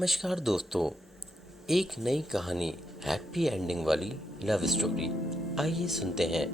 नमस्कार दोस्तों, एक नई कहानी हैप्पी एंडिंग वाली लव स्टोरी आइए सुनते हैं।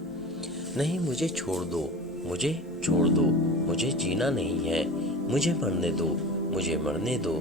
नहीं मुझे छोड़ दो, मुझे छोड़ दो, मुझे जीना नहीं है, मुझे मरने दो, मुझे मरने दो।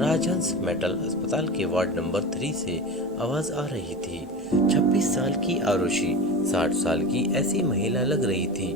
राजहंस मेटल अस्पताल के वार्ड नंबर 3 से आवाज आ रही थी। 26 साल की आरुषि 60 साल की ऐसी महिला लग रही थी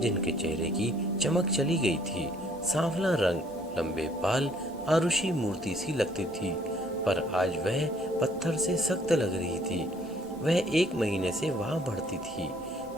जिनके चेहरे की चमक चली गई थी। सांवला रंग, लंबे बाल, आरुषि मूर्ति सी लगती थी, पर आज वह पत्थर से सख्त लग रही थी। वह 1 महीने से वहां बढ़ती थी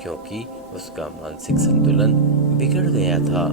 क्योंकि उसका मानसिक संतुलन बिगड़ गया था।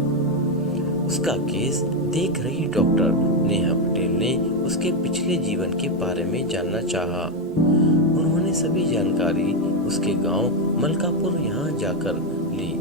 उसका केस देख रही डॉक्टर नेहा पटेल ने उसके पिछले जीवन के बारे में जानना चाहा। उन्होंने सभी जानकारी उसके गांव मलकापुर यहाँ जाकर ली।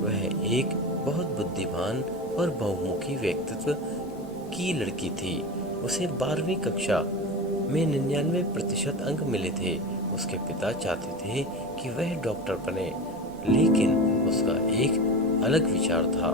वह एक बहुत बुद्धिमान और बहुमुखी व्यक्तित्व की लड़की थी। उसे 12वीं कक्षा में 99% अंक मिले थे। उसके पिता चाहते थे कि वह डॉक्टर बने, लेकिन उसका एक अलग विचार था।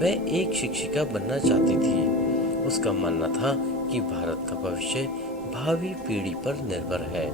वह एक शिक्षिका बनना चाहती थी। उसका मानना था कि भारत का भविष्य भावी पीढ़ी पर निर्भर है।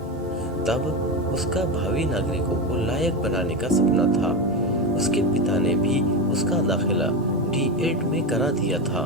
तब उसका भावी नागरिकों को लायक बनाने का सपना था। उसके पिता ने भी उसका दाखिला D.Ed में करा दिया था।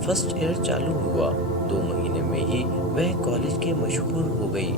फर्स्ट ईयर चालू हुआ, 2 महीने में ही वह कॉलेज के मशहूर हो गई।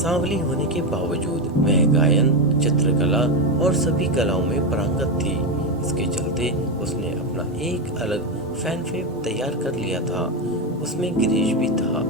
सांवली होने के बावजूद वह गायन, चित्रकला और सभी कलाओं में पारंगत थी। इसके चलते उसने अपना एक अलग फैन फेव तैयार कर लिया था। उसमें गिरीश भी था।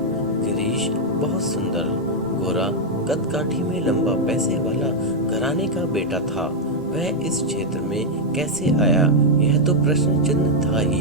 गिरीश बहुत सुंदर, गोरा, कदकाठी में लंबा, पैसे वाला घराने का बेटा था। वह इस क्षेत्र में कैसे आया, यह तो प्रश्न चिन्ह था ही।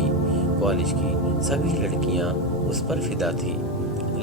कॉलेज की सभी लड़कियां उस पर फिदा थी,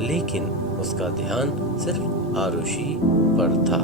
लेकिन उसका ध्यान सिर्फ आरुषि पर था।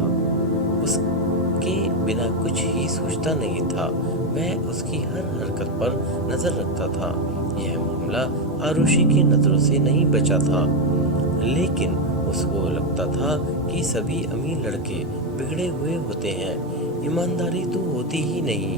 उसके बिना कुछ ही सोचता नहीं था। वह उसकी हर हरकत पर नजर रखता था। यह मामला आरुषि की नजरों से नहीं बचा था, लेकिन उसको लगता था कि सभी अमीर लड़के बिगड़े हुए होते हैं, ईमानदारी तो होती ही नहीं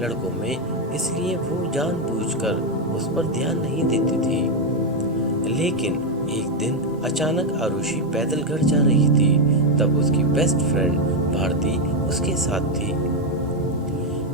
लड़कों में, इसलिए वो जानबूझकर उस पर ध्यान नहीं देती थी। लेकिन एक दिन अचानक आरुषि पैदल घर जा रही थी। तब उसकी बेस्ट फ्रेंड भारती उसके साथ थी।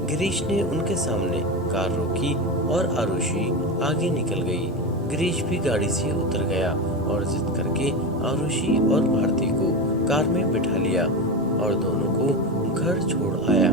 गिरीश ने उनके सामने कार रोकी और आरुषि आगे निकल गई। गिरीश भी गाड़ी से उतर गया और जिद करके आरुषि और भारती को कार में बिठा लिया और दोनों को घर छोड़ आया।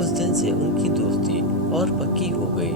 उस दिन से उनकी दोस्ती और पक्की हो गई।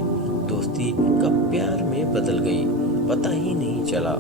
दोस्ती कब प्यार में बदल गई पता ही नहीं चला।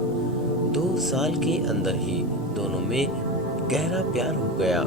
2 साल के अंदर ही दोनों में गहरा प्यार हो गया।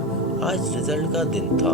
आज रिजल्ट का दिन था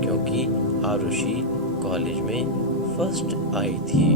क्योंकि आरुषि कॉलेज में फर्स्ट आई थी।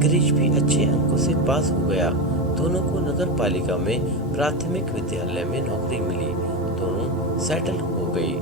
गिरीश भी अच्छे अंकों से पास हो गया। दोनों को नगर पालिका में प्राथमिक विद्यालय में नौकरी मिली। दोनों सेटल हो गए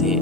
थे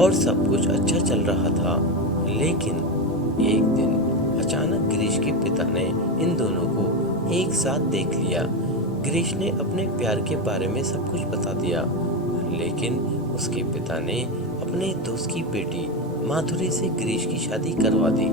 और सब कुछ अच्छा चल रहा था। लेकिन एक दिन अचानक गिरीश के पिता ने इन दोनों को एक साथ देख लिया। गिरीश ने अपने प्यार के बारे में सब कुछ बता दिया, लेकिन उसके पिता ने अपने दोस्त की बेटी माधुरी से गिरीश की शादी करवा दी।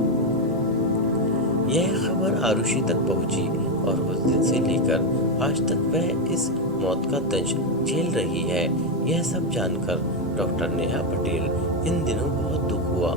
यह खबर आरुषि तक पहुंची और उस दिन से लेकर आज तक वह इस मौत का दंश झेल रही है। यह सब जानकर डॉक्टर नेहा पटेल इन दिनों बहुत दुख हुआ।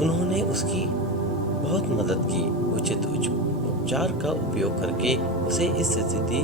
उन्होंने उसकी बहुत मदद की। उचित उपचार का उपयोग करके उसे इस स्थिति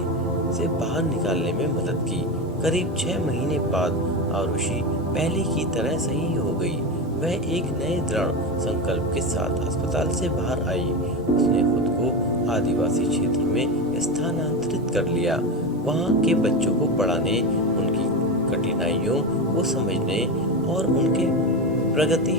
से बाहर निकालने में मदद की। करीब 6 महीने बाद आरुषि पहले की तरह सही हो गई। वह एक नए दृढ़ संकल्प के साथ अस्पताल से बाहर आई। उसने खुद को आदिवासी क्षेत्र में स्थानांतरित कर लिया। वहाँ के बच्चों को पढ़ाने, उनकी कठिनाइयों को समझने और उनके प्रगति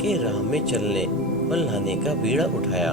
के राह में चलने और लाने का बीड़ा उठाया।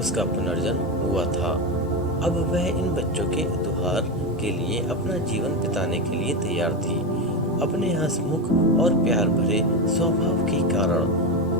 उसका पुनर्जन्म हुआ था। अब वह इन बच्चों के उद्धार के लिए अपना जीवन बिताने के लिए तैयार थी। अपने हंसमुख और प्यार भरे स्वभाव के कारण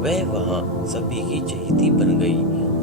वह वहाँ सभी की चहेती बन गई।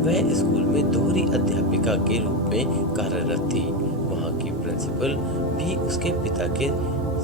वह स्कूल में दोहरी अध्यापिका के रूप में कार्यरत थी। वहाँ की प्रिंसिपल भी उसके पिता के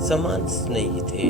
समान स्नेही थे।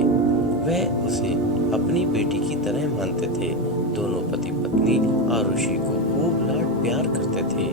वह उसे अपनी बेटी की तरह मानते थे। दोनों पति पत्नी आरुषि को खूब लाड प्यार करते थे।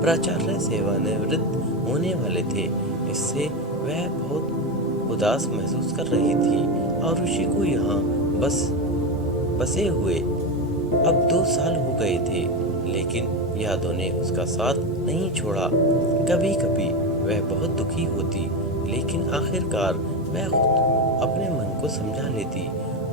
प्राचार्य सेवानिवृत्त होने वाले थे, इससे वह बहुत उदास महसूस कर रही थी। आरुषि को यहाँ बसे हुए अब 2 साल हो गए थे, लेकिन यादों ने उसका साथ नहीं छोड़ा। कभी कभी वह बहुत दुखी होती, लेकिन आखिरकार वह खुद अपने मन को समझा लेती।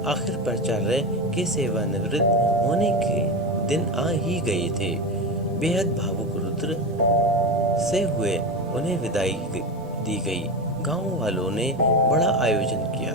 आखिर प्राचार्य के सेवानिवृत्त होने के दिन आ ही गए थे। बेहद भावुक रुद्र से हुए उन्हें विदाई दी गई। गांव वालों ने बड़ा आयोजन किया।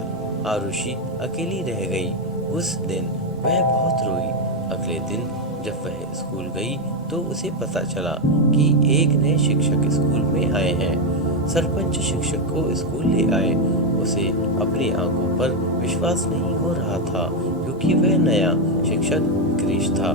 आरुषि अकेली रह गई। उस दिन वह बहुत रोई। अगले दिन जब वह स्कूल गई तो उसे पता चला कि एक नए शिक्षक स्कूल में आए हैं। सरपंच शिक्षक को स्कूल ले आए। उसे अपनी आंखों पर विश्वास नहीं हो रहा था, क्योंकि वह नया शिक्षक गिरीश था।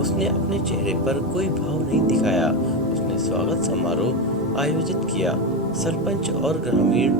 उसने अपने चेहरे पर कोई भाव नहीं दिखाया। उसने स्वागत समारोह आयोजित किया। सरपंच और ग्रामीण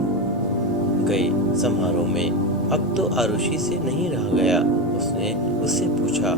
गए समारोह में। अब तो आरुषि से नहीं रहा गया। उसने उससे पूछा,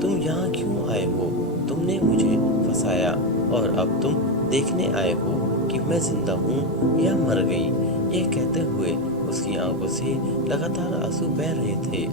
तुम यहाँ क्यों आए हो? तुमने मुझे फंसाया और अब तुम देखने आए हो कि मैं जिंदा हूँ या मर गई। यह कहते हुए उसकी आंखों से लगातार आंसू बह रहे थे।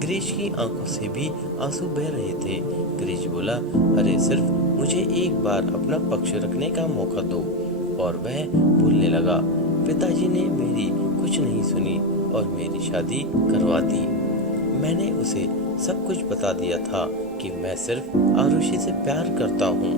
गिरीश की आंखों से भी आंसू बह रहे थे। गिरीश बोला, अरे सिर्फ मुझे एक बार अपना पक्ष रखने का मौका दो। और वह बोलने लगा, पिताजी ने मेरी कुछ नहीं सुनी और मेरी शादी करवा दी। मैंने उसे सब कुछ बता दिया था कि मैं सिर्फ आरुषि से प्यार करता हूँ।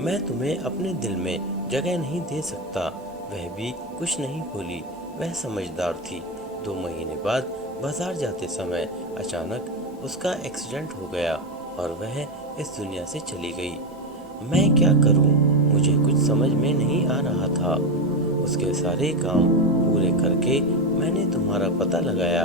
मैं तुम्हें अपने दिल में जगह नहीं दे सकता। वह भी कुछ नहीं बोली। वह समझदार थी। 2 महीने बाद बाजार जाते समय अचानक उसका एक्सीडेंट हो गया और वह इस दुनिया से चली गई। मैं क्या करूं? मुझे कुछ समझ में नहीं आ रहा था। उसके सारे काम पूरे करके मैंने तुम्हारा पता लगाया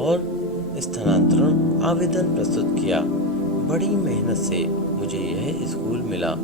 और स्थानांतरण आवेदन प्रस्तुत किया। बड़ी मेहनत से मुझे यह स्कूल मिला।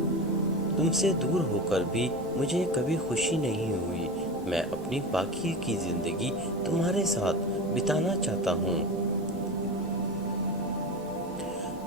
तुमसे दूर होकर भी मुझे कभी खुशी नहीं हुई। मैं अपनी बाकी की जिंदगी तुम्हारे साथ बिताना चाहता हूँ।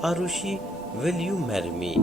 Arushi, will you marry me?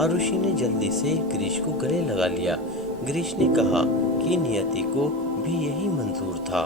Arushi ने जल्दी से गिरीश को गले लगा लिया। गिरीश ने कहा कि नियति को भी यही मंजूर था।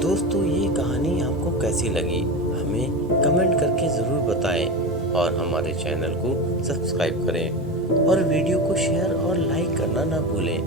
दोस्तों, ये कहानी आपको कैसी लगी हमें कमेंट करके ज़रूर बताएं और हमारे चैनल को सब्सक्राइब करें और वीडियो को शेयर और लाइक करना ना भूलें।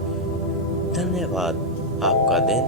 धन्यवाद। आपका दिन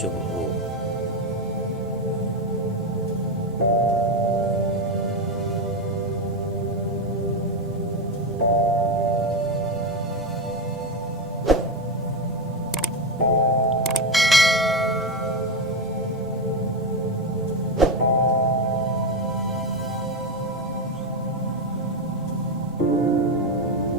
शुभ हो।